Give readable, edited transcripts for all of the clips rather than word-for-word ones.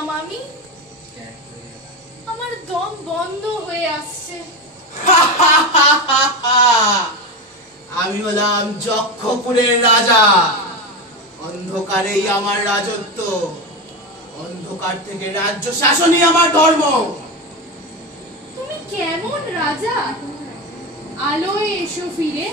গেলাম আমি, আমার দম বন্ধ হয়ে আসছে। আমি হলাম যক্ষপুরের রাজা, অন্ধকারেই আমার রাজত্ব, অন্ধকার থেকে রাজ্য শাসনই আমার ধর্ম। তুমি কেমন রাজা? আলোয় এসো ফিরে,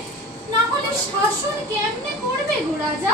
না হলে শাসন কেমনে করবে গো রাজা?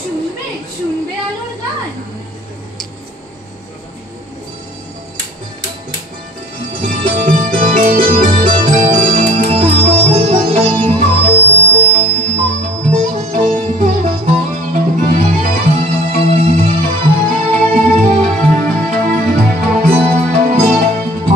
শুনবে শুনবে আলোর গান?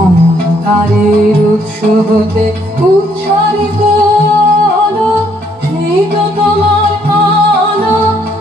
অন্ধকারের উৎস হতে উচ্চারিত আলো, সেই তো তোমার আলো।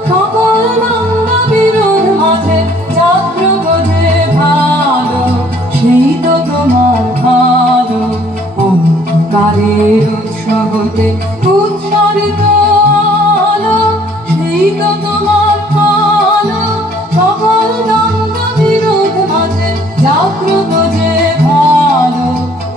সকল দ্বন্দ্ব বিরোধ মাঝে জাগ্রত যে ভালো, সেই তো তোমার ভালো। অন্ধকারের উৎস হতে উচ্চারিত আলো, সেই তো তোমার আলো। সকল দ্বন্দ্ব বিরোধ মাঝে জাগ্রত যে ভালো,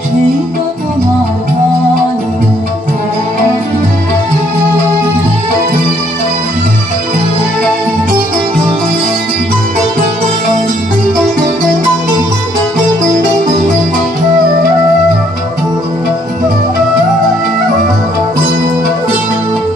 সেই তো তোমার ভালো।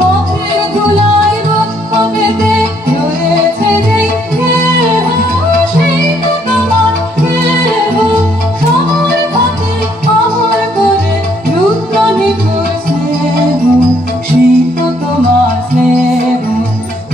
পথের ধুলায় বক্ষ পেতে রয়েছে যেই দেহ, সেই তো তোমার দেহ। সবার পথে অমর করে রুদ্র নিঠুর স্নেহ, সেই তো তোমার স্নেহ।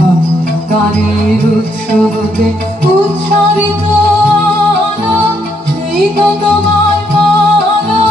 অন্ধকারের উৎস হতে উচ্চারিত আলো, সেই তো তোমার আলো।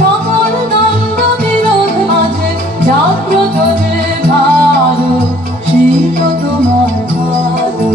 সকল দ্বন্দ্ব বিরোধ মাঝে জাগ্রত যে ভালো, সেই তো তোমার ভালো।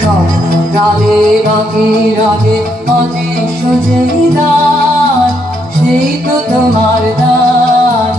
সকালে বাকি রাগে অদৃশ্য যেই দান, সেই তো তোমার দান।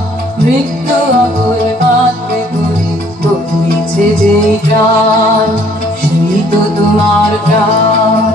মৃত্যু আকুল পাত্রে করে বইছে যেই প্রাণ, সেই তো তোমার প্রাণ।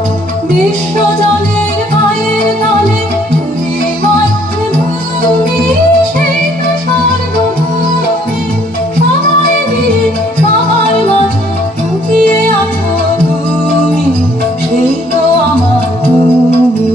বিশ্ব জলের পায়ের তলে তুমি মাতৃভূমি, সেই তো সর্বভূমি। সবাই মিলে সবার মাঝে লুকিয়ে আছো তুমি, সেই তো আমার তুমি।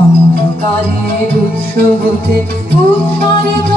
অন্ধকারের উৎস হতে উচ্চারিত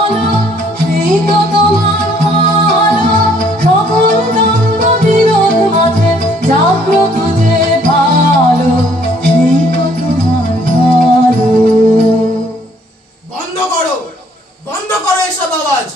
আলো, সেই তো তোমার আলো। সকল দ্বন্দ্ব বিরোধ মাঝে জাগ্রত যে ভালো, সেই তো তোমার ভালো। বন্ধ করো, বন্ধ করো এসব আওয়াজ।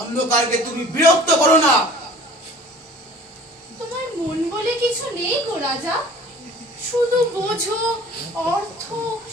অন্ধকারকে তুমি বিরক্ত করো না। তোমার মন বলে কিছু নেই গো রাজা? শুধু বোঝো অর্থ,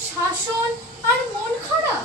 শাসন আর মন খারাপ।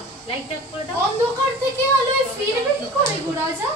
অন্ধকার থেকে আলোয় ফিরবে কি করে গো রাজা?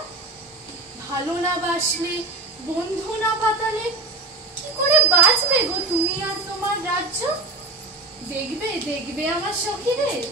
ভালো না বাসলে, বন্ধু না পাতালে কি করে বাঁচবে গো তুমি আর তোমার রাজ্য? দেখবে দেখবে আমার সখীদের।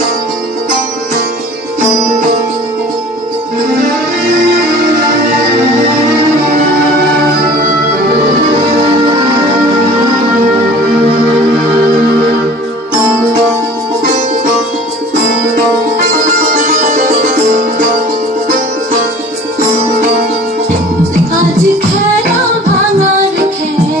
আজ খেলা ভাঙার খেলা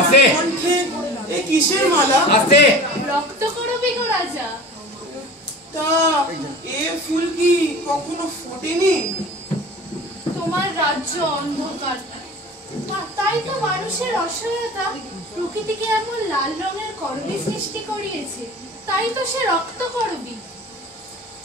আস্তে এ কিসের মালা? আস্তে রক্ত করবি গো রাজা। তা এ ফুল কি কখনো ফোটেনি? তোমার রাজ্য অন্ধকার, তাই তো মানুষের অসহায়তা প্রকৃতিকে এমন লাল রঙের করবি সৃষ্টি করিয়েছে। তাই তো সে রক্ত করবি।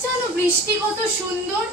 জানো বৃষ্টি কত সুন্দর,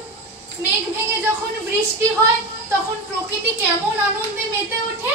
মেঘ ভেঙে যখন বৃষ্টি হয় তখন প্রকৃতি কেমন আনন্দে মেতে ওঠে।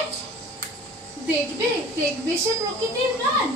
দেখবে দেখবে সে প্রকৃতির গান।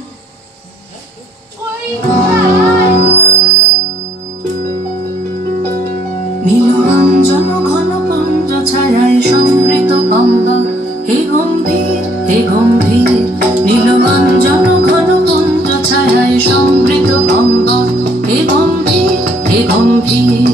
নীলরঞ্জন ঘন পঞ্চ ছায়ায় সমৃত অম্বর, হে গম্ভীর হে গম্ভীর। নীলরঞ্জন ঘন পঞ্চ ছায়ায় সমৃত অম্বর, হে গম্ভীর হে গম্ভীর।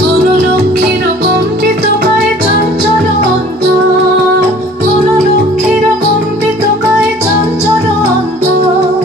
বনলক্ষ্মীর কম্পিত কায় চঞ্চল অন্তর, বনলক্ষ্মীর কম্পিত কায় চঞ্চল অন্তর।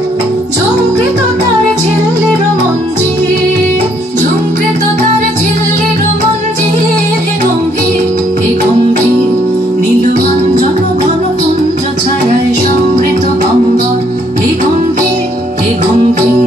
ঝঙ্কৃত তার ঝিল্লির মঞ্জির, ঝঙ্কৃত তার ঝিল্লির মঞ্জির। হে গম্ভীর হে গম্ভীর। নীলরঞ্জন ঘন পুঞ্জ ছায়ায় সমৃত অম্বর, হে গম্ভীর হে গম্ভীর।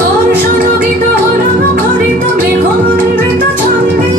বর্ষণগীত হল মুখরিত মেঘমন্দ্রিত ছন্দে,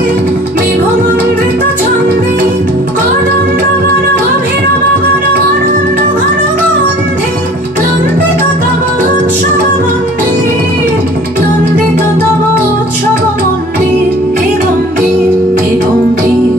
মেঘমন্দ্রিত ছন্দে। কদম্ব বন গভীর মগন আনন্দ ঘন গন্ধে, নন্দিত তব উৎসব মন্দির, নন্দিত তব উৎসব মন্দির। হে গম্ভীর হে গম্ভীর।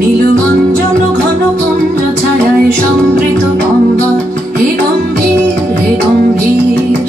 নীলরঞ্জন ঘন পুঞ্জ ছায়ায় সমৃত অম্বর, হে গম্ভীর হে গম্ভীর।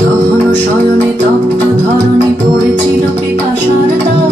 দহন শয়নে তপ্ত ধরণী পড়েছিল পিপাসার দাও,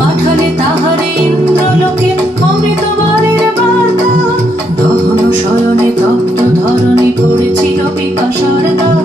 পাঠালে তাহারে ইন্দ্রলোকে অমৃত বাণীর বার্তা। দহন শয়নে তপ্ত ধরণী পড়েছিল পিপাসার দাও,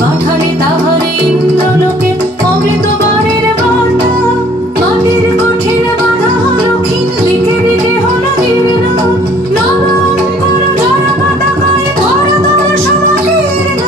পাঠালে তাহারে ইন্দ্রলোকে অমৃত বাণীর বার্তা। মাটির কঠিন বাধা হলো ক্ষীণ, দিকে দিকে হলো জীর্ণ, নবঙ্কর জয় পতাকায় ধরাতল সমাকীর্ণ।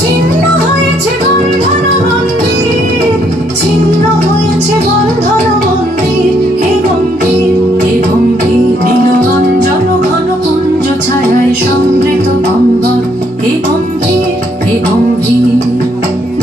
ছিন্ন হয়েছে বন্ধন মন্দির, ছিন্ন হয়েছে বন্ধন মন্দির। হে গম্ভীর হে গম্ভীর। নীলরঞ্জন ঘন পুঞ্জ ছায়ায় সমৃত অম্বর, হে গম্ভীর হে গম্ভীর।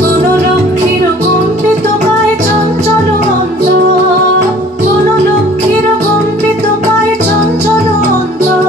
বনলক্ষ্মীর কম্পিত কায় চঞ্চল অন্তর, বনলক্ষ্মীর কম্পিত কায় চঞ্চল অন্তর।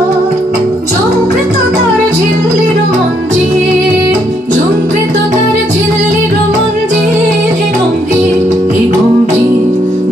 ঝঙ্কৃত তার ঝিল্লির মঞ্জির, ঝঙ্কৃত তার ঝিল্লির মঞ্জির। হে গম্ভীর হে গম্ভীর।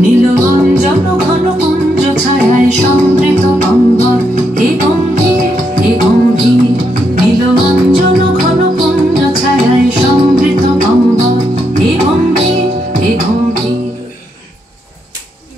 নীলরঞ্জন ঘন পুঞ্জ ছায়ায় সমৃত অম্বর, হে গম্ভীর হে গম্ভীর। নীলরঞ্জন ঘন পুঞ্জ ছায়ায় সমৃত অম্বর, হে গম্ভীর হে গম্ভীর।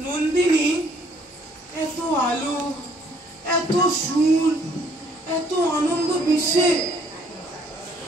নন্দিনী, এত আলো, এত সুর, এত আনন্দ বিশ্বে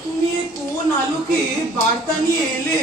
তুমি এ কোন আলোকে বার্তা নিয়ে এলে?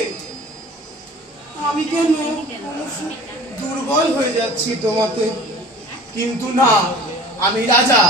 আমি কেন ক্রমশ দুর্বল হয়ে যাচ্ছি তোমাতে। কিন্তু না, আমি রাজা,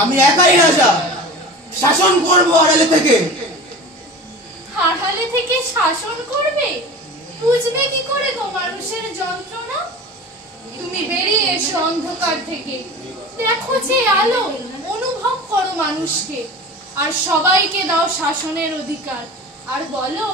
আমি একাই রাজা, শাসন করবো আড়ালে থেকে। আড়ালে থেকে শাসন করবে? বুঝবে কি করে গো মানুষের যন্ত্রণা? তুমি বেরিয়ে এসো অন্ধকার থেকে, দেখো যে আলো, অনুভব করো মানুষকে, আর সবাইকে দাও শাসনের অধিকার। আর বলো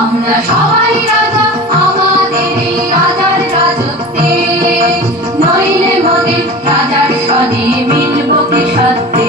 আমরা সবাই রাজা, আমাদের এই রাজার রাজত্বে, নইলে মোদের রাজার সনে মিলব কি সত্যে।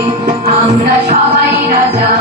আমরা সবাই রাজা,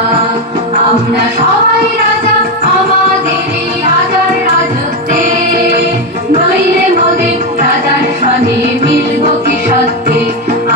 আমরা সবাই রাজা, আমাদের এই রাজার রাজত্বে, নইলে মোদের রাজার সনে মিলব কি সত্যে।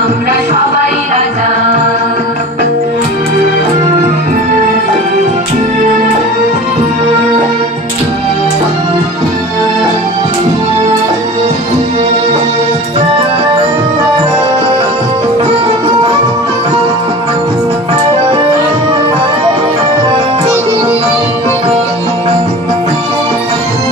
আমরা সবাই রাজা।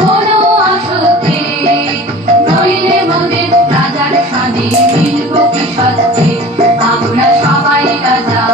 কোনো আসতে, নইলে মোদের রাজার সাথে মিলব কি সত্যি। আমরা সবাই রাজা,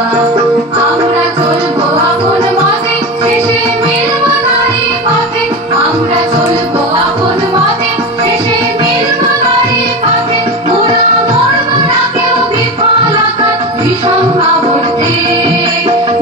আমরা চলবো আপন মতে, শেষে মিলব নারী পথে। আমরা চলবো আপন মতে, শেষে মিলব নারী পথে। মোরা মরব না কেউ বিফলতার বিষম আবর্তে,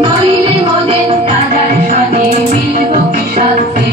নইলে মোদের রাজার সাথে মিলব কি সত্যি।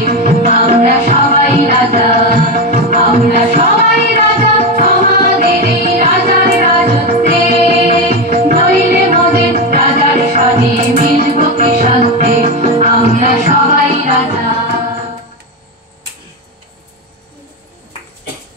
আমরা সবাই রাজা, আমরা সবাই রাজা, আমাদের এই রাজার রাজত্বে, নইলে মোদের রাজার সাথে মিলব কি সত্যি। আমরা সবাই রাজা।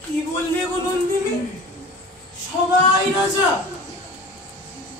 কি বললে গো নন্দিনী? সবাই রাজা?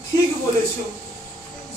ঠিক বলেছ।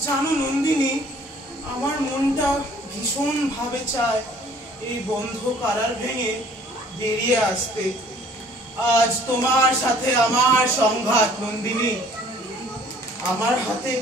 জানো নন্দিনী, আমার মনটা ভীষণ ভাবে চায় এই বন্ধ কারার ভেঙে বেরিয়ে আসতে। আজ তোমার সাথে আমার সংঘাত নন্দিনী। আমার হাতে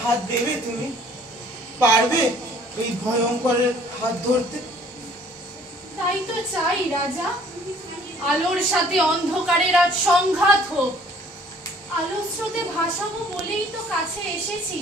হাত দেবে তুমি? পারবে এই ভয়ঙ্করের হাত ধরতে? তাই তো চাই রাজা, আলোর সাথে অন্ধকারের আজ সংঘাত হোক। আলোর স্রোতে ভাসাবো বলেই তো কাছে এসেছি।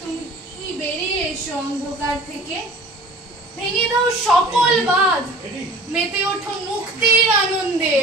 তুমি বেরিয়ে এসো অন্ধকার থেকে, ভেঙে দাও সকল বাঁধ, মেতে ওঠো মুক্তির আনন্দে।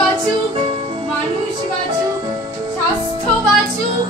বাঁচুক, মানুষ বাঁচুক, স্বাস্থ্য বাঁচুক,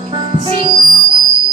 শিক্ষা বাঁচুক।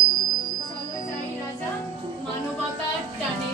চলো যাই রাজা মানবতার টানে।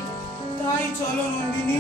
তাই চলো নন্দিনী।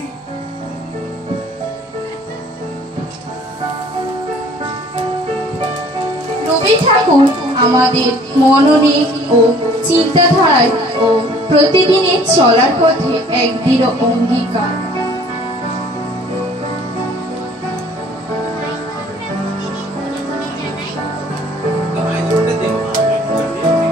রবি ঠাকুর আমাদের মননে ও চিন্তাধারায় ও প্রতিদিনের চলার পথে এক দৃঢ় অঙ্গীকার।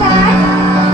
তার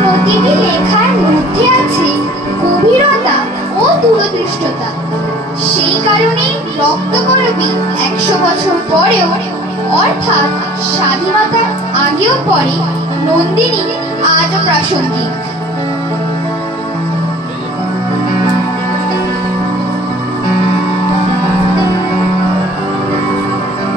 প্রতিটি লেখার মধ্যে আছে গভীরতা ও দূরদৃষ্টতা। সেই কারণে রক্তকরবী 100 বছর পরেও, অর্থাৎ স্বাধীনতার আগেও পরে, নন্দিনী আজও প্রাসঙ্গিক।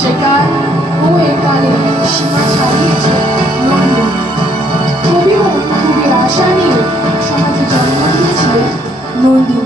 সেকাল ও একালে সীমা ছাড়িয়েছে নন্দন। কবিও খুবই আশা নিয়ে সমাজে জন্ম দিয়েছিলেন নন্দিনী।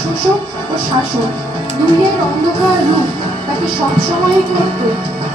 শোষক ও শাসক দুইয়ের অন্ধকার রূপ তাকে সবসময় করত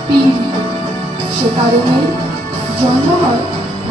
পীড়িত। সে কারণেই জন্ম হয়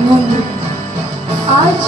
নন্দিনী। আজ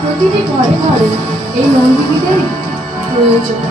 প্রতিটি ঘরে ঘরে এই নন্দিনীদেরই প্রয়োজন।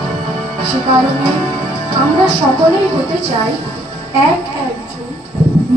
সে কারণে আমরা সকলেই হতে চাই একজন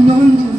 নন্দিনী।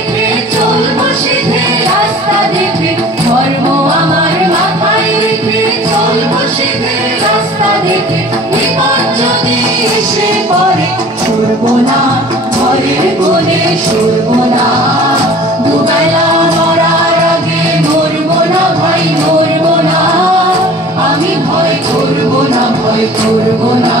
ভয় করব না,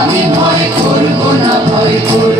আমি ভয় করব না, ভয় করব